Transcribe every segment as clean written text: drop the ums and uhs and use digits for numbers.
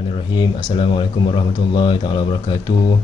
Bismillahirrahmanirrahim. Assalamualaikum warahmatullahi taala wabarakatuh.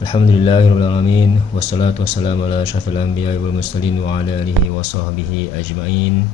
Alhamdulillahirabbil alamin wassalatu wassalamu ala asyrafil anbiya'i wal mursalin wa ala alihi wa sahbihi ajmain.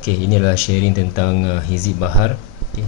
Okey, inilah sharing tentang Hizib Bahar,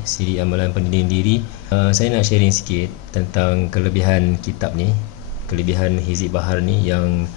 siri amalan pendidikan diri. Saya nak sharing sikit tentang kelebihan kitab ni, kelebihan Hizib Bahar ni yang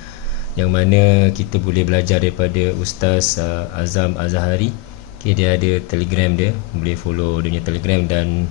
mana kita boleh belajar daripada Ustaz Azam Azhari. Dia ada Telegram dia, boleh follow dia punya Telegram, dan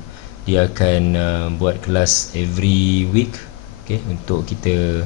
dia akan buat kelas every week, untuk kita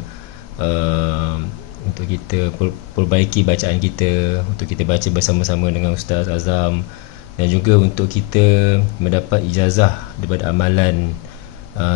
perbaiki bacaan kita, untuk kita baca bersama-sama dengan Ustaz Azam, dan juga untuk kita mendapat ijazah daripada amalan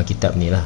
kitab ni lah.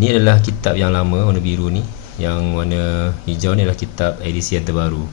Ni adalah kitab yang lama, warna biru ni. Yang warna hijau ni adalah kitab edisi yang terbaru.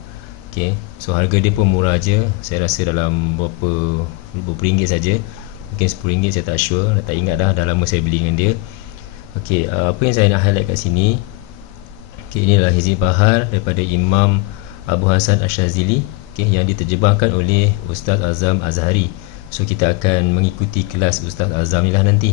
So harga dia pun murah je. Saya rasa dalam berapa ringgit saja. Mungkin RM10, saya tak sure, tak ingat dah lama saya beli dengan dia. Apa yang saya nak highlight kat sini, ini adalah Hizib Bahar daripada Imam Abu Hasan Ash-Shazili, yang diterjemahkan oleh Ustaz Azam Azhari. So kita akan mengikuti kelas Ustaz Azam ni lah nanti,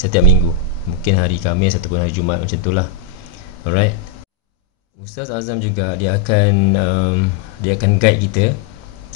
setiap minggu. Mungkin hari Khamis ataupun hari Jumaat, macam tu lah. Alright. Ustaz Azam juga dia akan guide kita,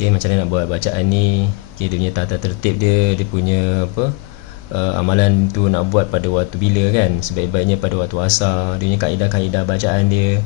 macam mana nak buat bacaan ni, dia punya tata tertib dia punya amalan tu nak buat pada waktu bila kan, sebaik-baiknya pada waktu asar, dia punya kaedah-kaedah bacaan dia,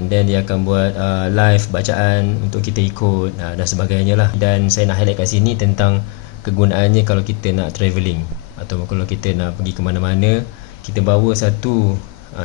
and then dia akan buat live bacaan untuk kita ikut, dan sebagainya lah. Dan saya nak highlight kat sini tentang kegunaannya kalau kita nak travelling, atau kalau kita nak pergi ke mana-mana, kita bawa satu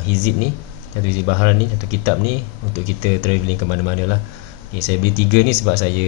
hizib ni, satu Hizib Bahar ni, satu kitab ni, untuk kita travelling ke mana-mana lah. Saya beli 3 ni sebab saya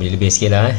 beli lebih sikit lah.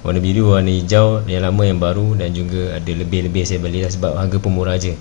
Warna biru, warna hijau, yang lama, yang baru, dan juga ada lebih-lebih saya beli lah sebab harga pun murah je.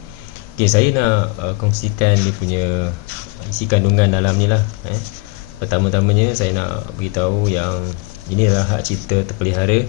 Saya nak kongsikan dia punya isi kandungan dalam ni lah. Pertama-tamanya saya nak beritahu yang ini adalah hak cipta terpelihara.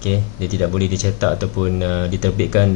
Dia tidak boleh dicetak ataupun diterbitkan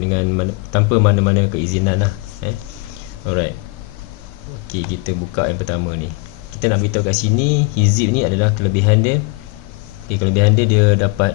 tanpa mana-mana keizinan lah. Alright. Kita buka yang pertama ni. Kita nak beritahu kat sini, hizib ni adalah kelebihan dia. Kelebihan dia dapat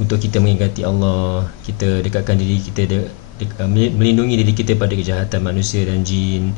untuk kita mengingati Allah, kita dekatkan diri kita, melindungi diri kita pada kejahatan manusia dan jin.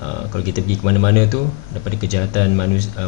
Kalau kita pergi ke mana-mana tu, daripada kejahatan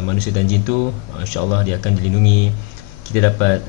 manusia dan jin tu, insya-Allah dia akan dilindungi. Kita dapat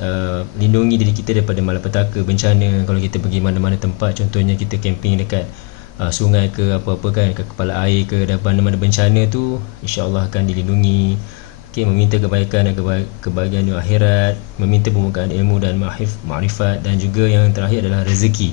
lindungi diri kita daripada malapetaka, bencana. Kalau kita pergi mana-mana tempat, contohnya kita camping dekat sungai ke apa-apa kan, ke kepala air ke, dan mana-mana bencana tu, insya-Allah akan dilindungi. Meminta kebaikan dan kebahagiaan di akhirat, meminta pembukaan ilmu dan ma'rifat, dan juga yang terakhir adalah rezeki.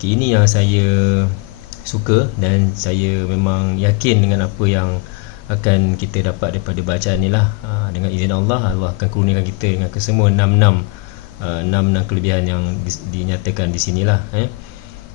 Ini yang saya suka, dan saya memang yakin dengan apa yang akan kita dapat daripada bacaan ni lah. Dengan izin Allah akan kurniakan kita dengan kesemua 6 kelebihan yang dinyatakan di sinilah.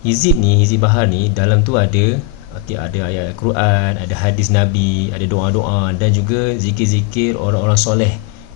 Hizib ni, Hizib Bahar ni, dalam tu ada ayat Al-Quran, ada hadis Nabi, ada doa-doa, dan juga zikir-zikir orang-orang soleh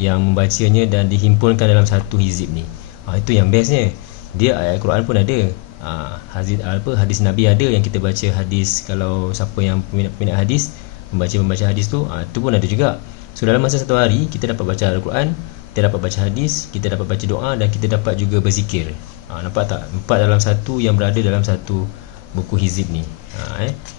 yang membacanya dan dihimpunkan dalam satu hizib ni. Itu yang bestnya. Dia ayat Al-Quran pun ada, hadis Nabi ada, yang kita baca hadis. Kalau siapa yang peminat hadis, membaca hadis tu, tu pun ada juga. So dalam masa satu hari kita dapat baca Al-Quran, kita dapat baca hadis, kita dapat baca doa, dan kita dapat juga berzikir. Nampak tak? 4 dalam 1 yang berada dalam satu buku hizib ni.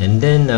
And then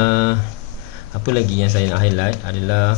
apa lagi yang saya nak highlight adalah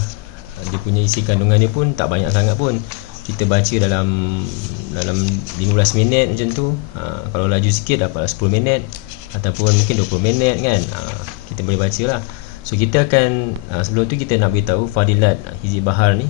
dia punya isi kandungan dia pun tak banyak sangat pun. Kita baca dalam 15 minit macam tu. Kalau laju sikit dapat 10 minit ataupun mungkin 20 minit kan. Kita boleh baca lah. So kita akan sebelum tu kita nak beritahu fadilat Hizib Bahar ni.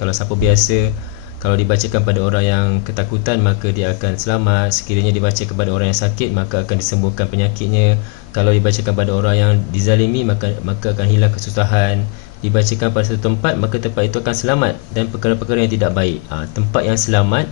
Kalau siapa biasa, kalau dibacakan pada orang yang ketakutan, maka dia akan selamat. Sekiranya dibaca kepada orang yang sakit, maka akan disembuhkan penyakitnya. Kalau dibacakan pada orang yang dizalimi, maka akan hilang kesusahan. Dibacakan pada satu tempat, maka tempat itu akan selamat dan perkara-perkara yang tidak baik. Tempat yang selamat,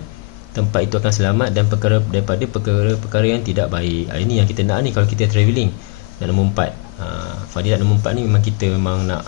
tempat itu akan selamat dan daripada perkara-perkara yang tidak baik. Ini yang kita nak ni kalau kita travelling. Dan nombor 4, fadilat nombor 4 ni memang kita nak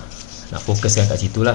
fokuskan kat situ lah.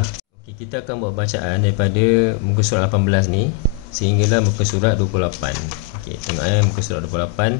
Kita akan buat bacaan daripada muka surat 18 ni sehinggalah muka surat 28. Tengok muka surat 28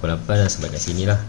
dan sampai kat sini lah.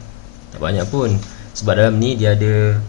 Tak banyak pun, sebab dalam ni dia ada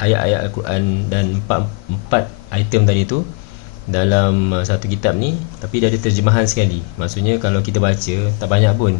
ayat-ayat Al-Quran dan empat item tadi tu dalam satu kitab ni, tapi dia ada terjemahan sekali. Maksudnya kalau kita baca tak banyak pun,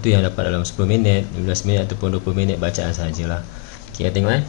itu yang dapat dalam 10 minit, 15 minit ataupun 20 minit bacaan sahajalah. Okay, tengok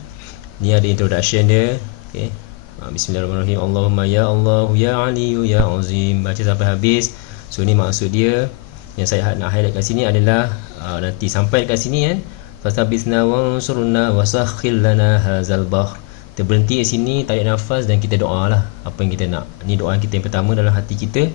ni ada introduction dia. Okay. Bismillahirrahmanirrahim. Allahumma ya Allah ya Aliyu ya Azim, baca sampai habis. So ni maksud dia. Yang saya nak highlight kat sini adalah nanti sampai dekat sini kan, fastabisna wansurna wasakhil lana hazal bahr. Kita berhenti kat sini, tarik nafas dan kita doa lah apa yang kita nak. Ni doa kita yang pertama dalam hati kita.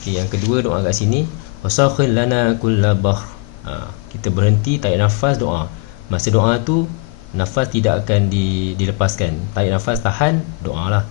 Okay, yang kedua doa kat sini, wasakhil lana kulla bahr. Kita berhenti, tarik nafas, doa. Masa doa tu nafas tidak akan dilepaskan. Tarik nafas, tahan, doa lah.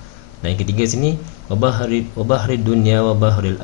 Dan yang ketiga sini, wabahrid dunya wabahril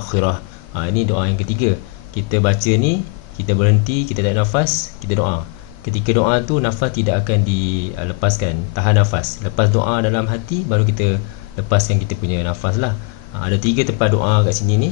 akhirah. Ini doa yang ketiga. Kita baca ni, kita berhenti, kita tarik nafas, kita doa. Ketika doa tu nafas tidak akan dilepaskan. Tahan nafas. Lepas doa dalam hati, baru kita lepaskan kita punya nafas lah. Ada 3 tempat doa kat sini ni.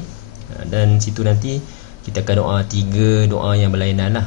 Dan situ nanti kita akan doa 3 doa yang berlainan lah.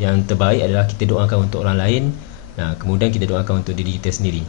Yang terbaik adalah kita doakan untuk orang lain. Kemudian kita doakan untuk diri kita sendiri.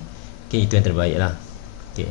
Okay, itu yang terbaik lah. Okay.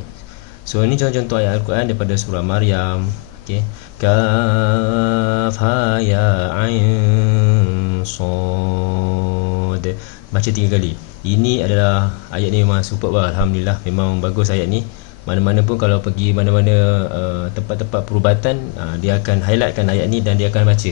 So ini contoh-contoh ayat Al-Quran daripada surah Maryam. Okay. Kaf ha ya ain sad. Baca 3 kali. Ini adalah ayat ni memang superb lah. Alhamdulillah, memang bagus ayat ni. Mana-mana pun kalau pergi mana-mana tempat-tempat perubatan, dia akan highlightkan ayat ni dan dia akan baca.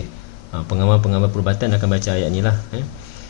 Pengamal-pengamal perubatan akan baca ayat ni lah.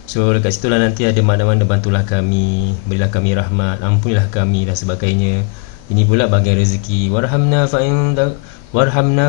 So dekat situlah nanti ada makna-makna bantulah kami, berilah kami rahmat, ampunilah kami dan sebagainya. Ini pula bagian rezeki. Warhamna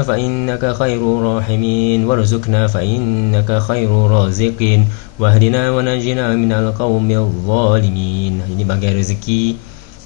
fa innaka khairur rahimin warzuqna fa innaka khairur raziqin wahdina wa najina minal qaumil zalimin. Ini bagian rezeki.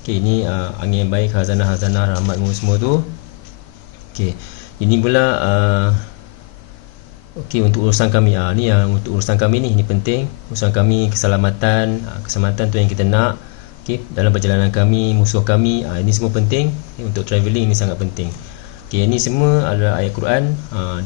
Okay, ini angin baik, khazanah-khazanah rahmatmu semua tu. Okay, ini pula okey, untuk urusan kami, ni yang untuk urusan kami ni, ini penting. Urusan kami keselamatan, keselamatan tu yang kita nak. Okey, dalam perjalanan kami, musuh kami, ini semua penting. Untuk travelling ni sangat penting. Okey, ini semua adalah ayat Quran.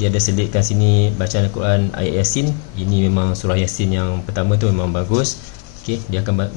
Dia ada selitkan sini bacaan Al-Quran ayat Yasin. Ini memang surah Yasin yang pertama tu memang bagus. Okey, dia akan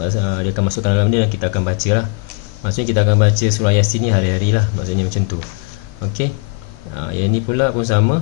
masukkan dalam dia dan kita akan baca lah. Maksudnya kita akan baca surah Yasin ni hari-hari lah, maksudnya macam tu. Okey, yang ini pula pun sama.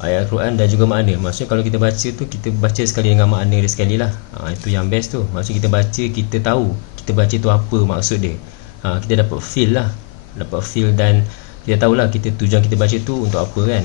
Ayat Al-Quran dan juga makna. Maksudnya kalau kita baca tu, kita baca sekali dengan makna dia sekali lah. Itu yang best tu. Maksudnya kita baca, kita tahu kita baca tu apa maksud dia. Kita dapat feel lah, dapat feel dan kita tahulah kita tujuan kita baca tu untuk apa kan.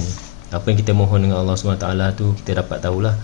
Apa yang kita mohon dengan Allah SWT tu kita dapat tahulah.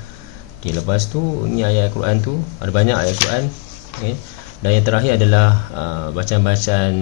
Okay, lepas tu ni ayat Al-Quran tu, ada banyak ayat Al-Quran. Okay. Dan yang terakhir adalah bacaan-bacaan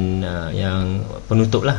yang penutup lah.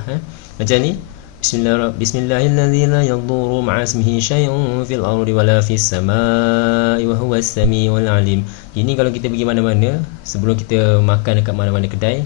Macam ni, Bismillahirrahmanirrahim. La yadurru ma'a ismihi syai'un fil ardi wala fis samaa'i wa huwas samiul alim. Ini kalau kita pergi mana-mana, sebelum kita makan dekat mana-mana kedai,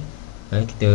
kita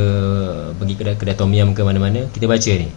pergi kedai tom yum ke mana-mana, kita baca ni.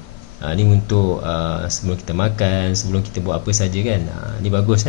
Ni untuk sebelum kita makan, sebelum kita buat apa saja kan. Ni bagus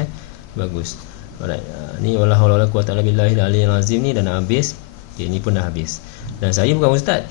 bagus. Alright. Ni wala haula wala quwwata illa billahil aliyyil azim ni dah nak habis. Okay, ni pun dah habis. Dan saya bukan ustaz.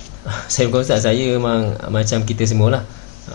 Saya bukan ustaz, saya memang macam kita semualah,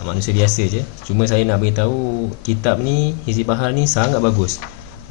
manusia biasa je. Cuma saya nak beritahu kitab ni, Hizib Bahar ni sangat bagus.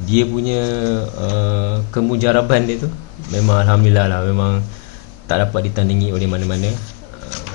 Dia punya kemujaraban dia tu memang alhamdulillah lah, memang tak dapat ditandingi oleh mana-mana.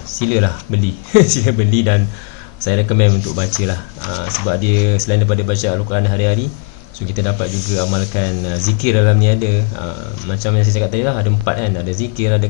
Silalah beli. Sila beli dan saya recommend untuk bacalah. Sebab dia selain daripada baca Al-Quran hari-hari, so kita dapat juga amalkan zikir dalam ni ada. Macam yang saya cakap tadi lah, ada 4 kan. Ada zikir, ada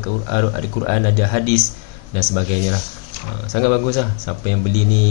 Quran, ada hadis dan sebagainya lah. Sangat bagus lah. Siapa yang beli ni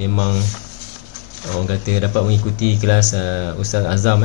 memang orang kata dapat mengikuti kelas Ustaz Azam.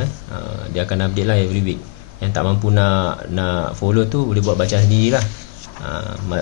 Dia akan update lah every week. Yang tak mampu nak follow tu boleh buat bacaan sendiri lah.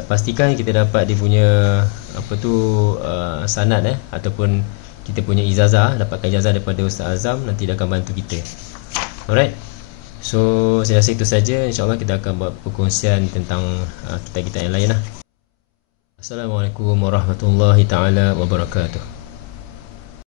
Pastikan kita dapat dia punya apa tu sanad ataupun kita punya ijazah, dapatkan ijazah daripada Ustaz Azam, nanti dia akan bantu kita. Alright. So saya rasa itu saja. InsyaAllah kita akan buat perkongsian tentang kitab-kitab yang lain lah. Assalamualaikum warahmatullahi taala wabarakatuh.